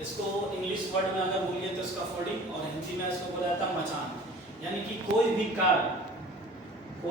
इसको English word में अगर बोलिए तो इसका फोल्डिंग, और हिंदी में इसको बोला जाता है मचान। यानी कि कोई भी कार्य जो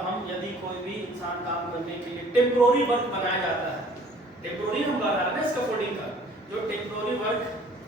हम, यदि कोई भी इंसान काम करने के लिए टेम्पोररी वर्क बनाया जाता है, टेम्पोररी हम बना रहे हैं ना स्कैफोल्डिंग का, जो टेम्पोररी वर्क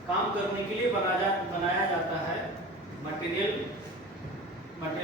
काम करने के लिए बनाया जाता है, मटेरियल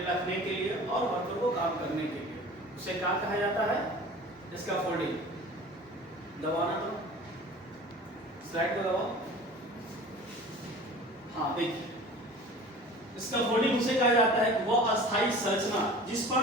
रखने के लिए और वर्कर को काम करने के लिए, उसे क्या कहा जाता है? स्कैफोल्डिंग। दबाना तो स्लाइड को दबाओ। हाँ देखिए, स्कैफोल्डिंग उसे कहा जाता है कि वह अस्थायी संरचना जिस पर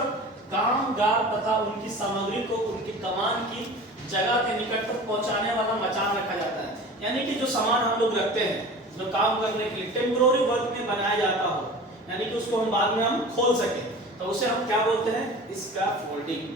कामगार तथा उनकी सामग्री को उनकी कमान की जगह के निकट तक पहुंचाने वाला मचान रखा जाता है। यानी कि जो सामान हम लोग रखते हैं, जो काम करने के लिए टेम्पोररी वर्क में बनाया जाता हो, यानी कि उसको हम बाद में हम खोल सके, तो उसे हम क्या बोलते हैं? स्कैफोल्डिंग।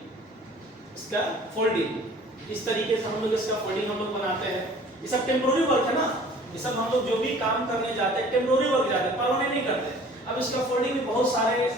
स्कैफोल्डिंग इस तरीके से हम लोग स्कैफोल्डिंग हम लोग बनाते हैं। ये सब टेम्पोररी वर्क है ना, ये सब हम लोग जो भी काम करने जाते हैं टेम्पोररी वर्क जाते हैं, परमानेंट नहीं करते। अब स्कैफोल्डिंग में बहुत सारे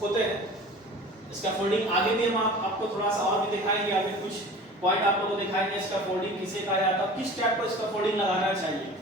होते हैं। स्कैफोल्डिंग आगे भी हम आपको थोड़ा सा और भी दिखाएंगे, आगे कुछ पॉइंट आप लोगों को दिखाएंगे स्कैफोल्डिंग किसे कहा जाता है, किस टाइप का स्कैफोल्डिंग लगाना चाहिए।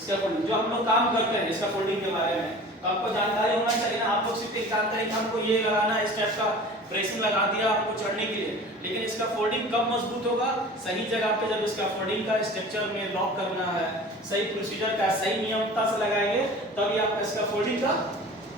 स्कैफोल्डिंग जो हम लोग काम करते हैं स्कैफोल्डिंग के बारे में, तो आपको जानकारी होना चाहिए ना। आप लोग सिर्फ एक जानते हैं कि हमको ये लगाना है, इस टाइप का ब्रेसिंग लगा दिया आपको चढ़ने के लिए, लेकिन इसका फोल्डिंग कब मजबूत होगा? सही जगह पे जब इसका फोल्डिंग का स्ट्रक्चर में लॉक करना है, सही प्रोसीजर का सही नियमता से लगाएंगे, तभी आपका इसका फोल्डिंग का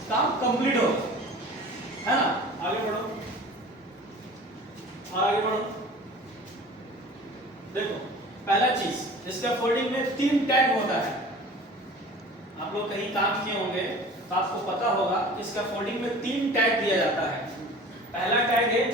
काम कंप्लीट होगा, है ना। आगे बढ़ो और आगे बढ़ो। देखो पहला चीज, इसका फोल्डिंग में 3 टैग होता है। आप लोग कहीं काम किए होंगे तो आपको पता होगा कि इसका फोल्डिंग में 3 टैग दिया जाता है। पहला टैग है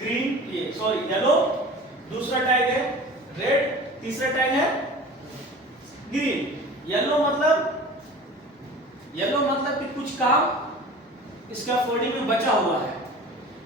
येलो, दूसरा टैग है रेड, तीसरा टैग है ग्रीन। येलो मतलब कि कुछ काम इसका फोल्डिंग में बचा हुआ है,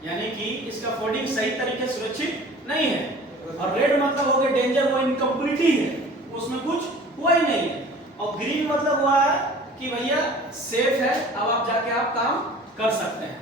यानी कि इसका फोल्डिंग सही तरीके से सुरक्षित नहीं है। और रेड मतलब हो गया डेंजर, वो इनकम्प्लीट ही है, उसमें कुछ हुआ ही नहीं है। और ग्रीन मतलब हुआ है कि भैया सेफ है, अब आप जाके आप काम कर सकते हैं।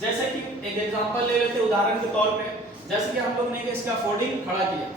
जैसे कि एक एग्जांपल ले लेते हैं उदाहरण के तौर पे, जैसे कि हम लोग ने इसका फोल्डिंग खड़ा किया।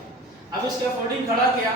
अब इसका फोल्डिंग खड़ा किया,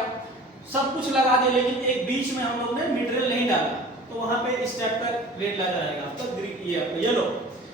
सब कुछ लगा दिया, लेकिन एक बीच में हम लोग ने मटेरियल नहीं डाला, तो वहां पे इस टाइप का रेड लगा रहेगा, तो ग्रीन ये येलो।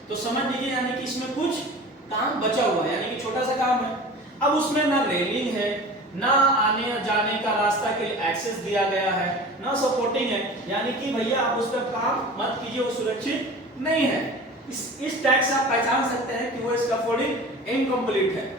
तो समझ लीजिए यानी कि इसमें कुछ काम बचा हुआ है, यानी कि छोटा सा काम है। अब उसमें ना रेलिंग है, ना आने जाने का रास्ता के लिए एक्सेस दिया गया है, ना सपोर्टिंग है, यानी कि भैया आप उस पर काम मत कीजिए, वो सुरक्षित नहीं है। इस टैग से आप पहचान सकते हैं कि वो इसका फोल्डिंग इनकम्प्लीट है,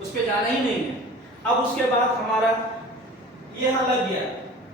उस पे जाना ही नहीं है। अब उसके बाद हमारा ये यहां लग गया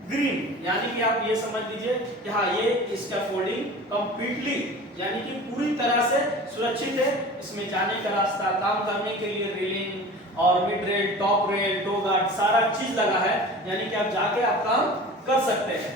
ग्रीन, यानी कि आप ये समझ लीजिए कि हाँ ये इसका फोल्डिंग कंप्लीटली यानी कि पूरी तरह से सुरक्षित है। इसमें जाने का रास्ता, काम करने के लिए रेलिंग और mid rail, top rail, toe guard सारा चीज लगा है, यानी कि आप जाके आप काम कर सकते हैं।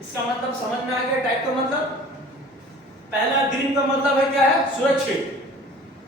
इसका मतलब समझ में आ गया टैग का मतलब। पहला ग्रीन का मतलब है क्या है? सुरक्षित,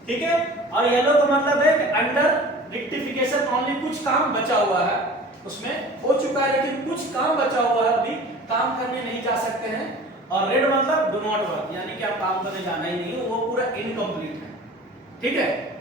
ठीक है। और येलो का मतलब है कि अंडर रेक्टिफिकेशन, ओनली कुछ काम बचा हुआ है, उसमें हो चुका है लेकिन कुछ काम बचा हुआ है, अभी काम करने नहीं जा सकते हैं। और रेड मतलब डू नॉट वर्क, यानी कि आप काम करने जाना ही नहीं है, वो पूरा इनकम्प्लीट है, ठीक है।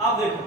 अब देखो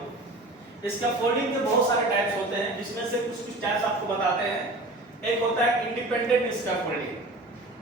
इसका फोल्डिंग के बहुत सारे टाइप्स होते हैं, जिसमें से कुछ टाइप्स आपको बताते हैं। एक होता है इंडिपेंडेंट स्कैफोल्डिंग,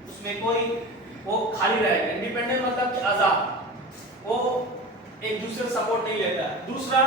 उसमें कोई वो खाली रहेगा। इंडिपेंडेंट मतलब कि आजाद, वो एक दूसरे से सपोर्ट नहीं लेता है। दूसरा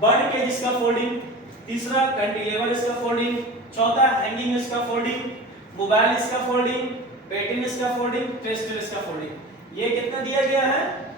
बर्ड केज स्कैफोल्डिंग, तीसरा कैंटिलीवर स्कैफोल्डिंग, चौथा hanging scaffolding, mobile scaffolding, painting scaffolding, terrestrial scaffolding. ये कितना दिया गया है?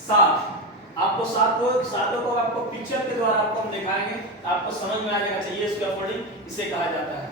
7। आपको सातों को आपको पिक्चर के द्वारा आपको हम दिखाएंगे, आपको समझ में आ जाएगा। चाहिए स्कैफोल्डिंग इसे कहा जाता है।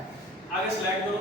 आगे स्लाइड करो।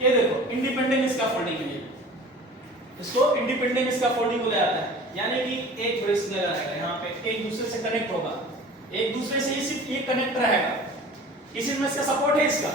ये देखो इंडिपेंडेंट स्कैफोल्डिंग है, इसको इंडिपेंडेंट स्कैफोल्डिंग बोला जाता है। यानी कि एक ब्रेस लगा रहेगा, यहाँ पे एक दूसरे से कनेक्ट होगा, एक दूसरे से सिर्फ ये कनेक्ट रहेगा, किसी में इसका सपोर्ट है इसका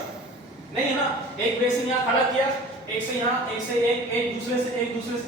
नहीं है ना। एक ब्रेसिंग यहाँ खड़ा किया, एक से यहाँ, एक से एक दूसरे से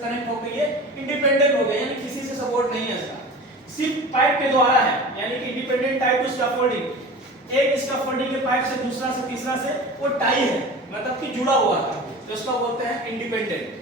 कनेक्ट होकर ये इंडिपेंडेंट हो गया, यानी किसी से सपोर्ट नहीं है इसका, सिर्फ पाइप के द्वारा है। यानी कि इंडिपेंडेंट टाइप स्कैफोल्डिंग, एक स्कैफोल्डिंग के पाइप से दूसरा से तीसरा से वो टाई है, मतलब कि जुड़ा हुआ है, तो इसको बोलते हैं इंडिपेंडेंट।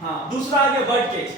हाँ, दूसरा आ गया बर्ड केज।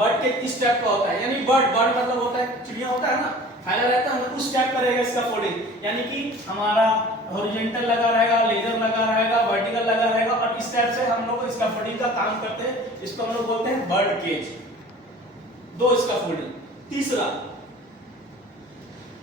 बर्ड के इस टाइप का होता है, यानी बर्ड मतलब होता है चिड़िया होता है ना, फैला रहता है ना, उस टाइप का रहेगा इसका फोल्डिंग। यानी कि हमारा हॉरिजॉन्टल लगा रहेगा, लेजर लगा रहेगा, वर्टिकल लगा रहेगा, और इस टाइप से हम लोग इसका फोल्डिंग का काम करते हैं। इसको हम लोग बोलते हैं बर्ड केज। दो इसका फोल्डिंग। तीसरा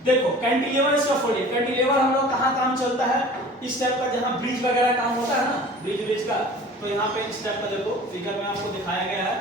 देखो कैंटिलीवर इसका फोल्डिंग। कैंटिलीवर हम लोग कहाँ काम चलता है, इस टाइप का जहाँ ब्रिज वगैरह काम होता है ना, ब्रिज का, तो यहाँ पे इस टाइप का देखो फिगर में आपको दिखाया गया है,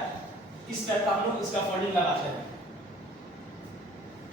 इस टाइप का हम लोग इसका फोल्डिंग लगाते हैं,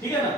ठीक है ना।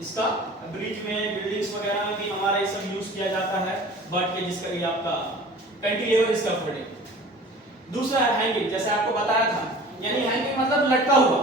इसका ब्रिज में, बिल्डिंग्स वगैरह में भी हमारा ये सब यूज किया जाता है बर्ड के, जिसका ये आपका कैंटिलीवर इसका फोल्डिंग। दूसरा है हैंगिंग, जैसे आपको बताया था, यानी हैंगिंग मतलब लटका हुआ,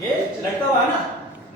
ये लटका हुआ है ना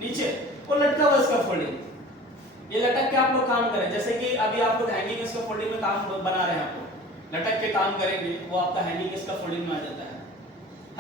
नीचे, वो लटका हुआ इसका फोल्डिंग। ये लटक के आप लोग काम करें, जैसे कि अभी आप लोग हैंगिंग इसका फोल्डिंग में काम बना रहे हैं, आप लोग लटक के काम करेंगे, वो आपका हैंगिंग इसका फोल्डिंग में आ जाता है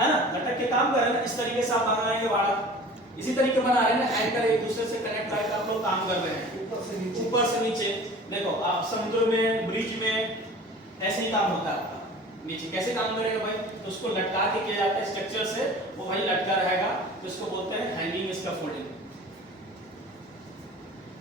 ना। लटक के काम करें ना, इस तरीके से आप बना रहे हैं वाड़ा, इसी तरीके बना रहे हैं ना, एंकर एक दूसरे से कनेक्ट करके आप लोग काम कर रहे हैं, ऊपर से नीचे। देखो आप समुद्र में, ब्रिज में ऐसे ही काम होता है आपका। नीचे कैसे काम करेगा भाई, तो उसको लटका के किया जाता है स्ट्रक्चर से, वो भाई लटका रहेगा, तो इसको बोलते हैं हैंगिंग इसका फोल्डिंग।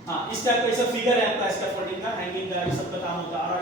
हाँ, इस टाइप का ऐसा फिगर है आपका इसका फोल्डिंग का, हैंगिंग का, ये सब का काम होता है। और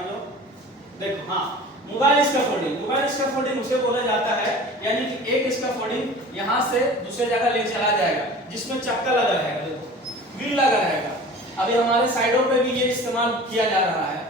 देखो हाँ, मोबाइल इसका फोल्डिंग। मोबाइल इसका फोल्डिंग उसे बोला जाता है, यानी कि एक इसका फोल्डिंग यहां से दूसरे जगह ले चला जाएगा, जिसमें चक्का लगा रहेगा, देखो व्हील लगा रहेगा। अभी हमारे साइडों पे भी ये इस्तेमाल किया जा रहा है,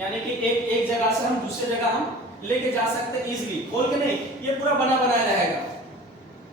यानी कि एक जगह से हम दूसरे जगह हम लेके जा सकते हैं इजीली, खोल के नहीं, ये पूरा बना बनाया रहेगा।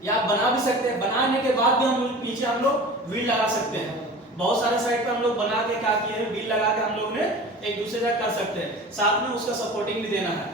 या आप बना भी सकते हैं, बनाने के बाद भी हम नीचे हम लोग व्हील लगा सकते हैं। बहुत सारे साइड पे हम लोग बना के क्या किए हैं, व्हील लगा के हम लोग ने एक दूसरे जगह कर सकते हैं, साथ में उसका सपोर्टिंग भी देना है,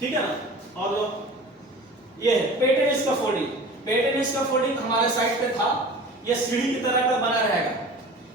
ठीक है ना। और ये पेटेनिस का फोल्डिंग। पेटेनिस का फोल्डिंग हमारे साइड पे था, ये सीढ़ी की तरह का बना रहेगा।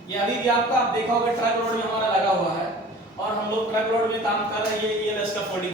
ये अभी भी आपका, आप देखा होगा ट्रक रोड में हमारा लगा हुआ है, और हम लोग ट्रक रोड में काम कर रहे हैं, ये इसका फोल्डिंग